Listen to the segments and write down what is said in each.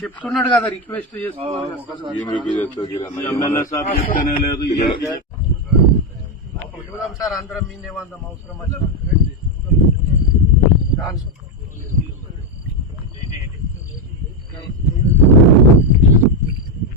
చెప్తున్నాడు కదా, రిక్వెస్ట్ చేస్తున్నాడు. సార్ అందరం మీనేమందాం అవసరం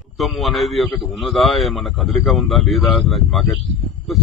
మొత్తము అనేది ఒకటి ఉన్నదా, ఏమన్నా కదలిక ఉందా లేదా? మాకే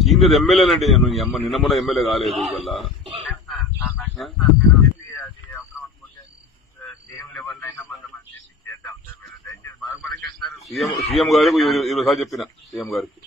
సీనియర్ ఎమ్మెల్యేనండి నేను. నిన్నమల ఎమ్మెల్యే కాలేదు వల్ల సీఎం గారికి ఈరోజు చెప్పిన సీఎం గారికి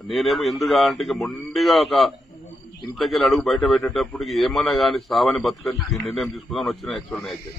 నేనేమో ఎందుగా అంటే మొండిగా ఒక ఇంతకెళ్ళి అడుగు బయట పెట్టేటప్పటికి ఏమన్నా గాని సావని బతుకని నిర్ణయం తీసుకుందామని వచ్చిన యాక్చువల్ అయితే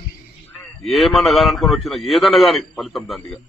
ఏమన్నా గాని అనుకుని వచ్చిన ఏదన్నా గాని ఫలితం దానిగా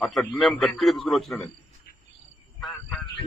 అట్లా నిర్ణయం గట్టిగా తీసుకుని వచ్చిన నేను.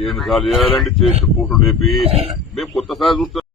ఎన్నిసార్లు చేయాలండి చేసి పూటలు లేపి మేము కొత్తసారి చూస్తాం.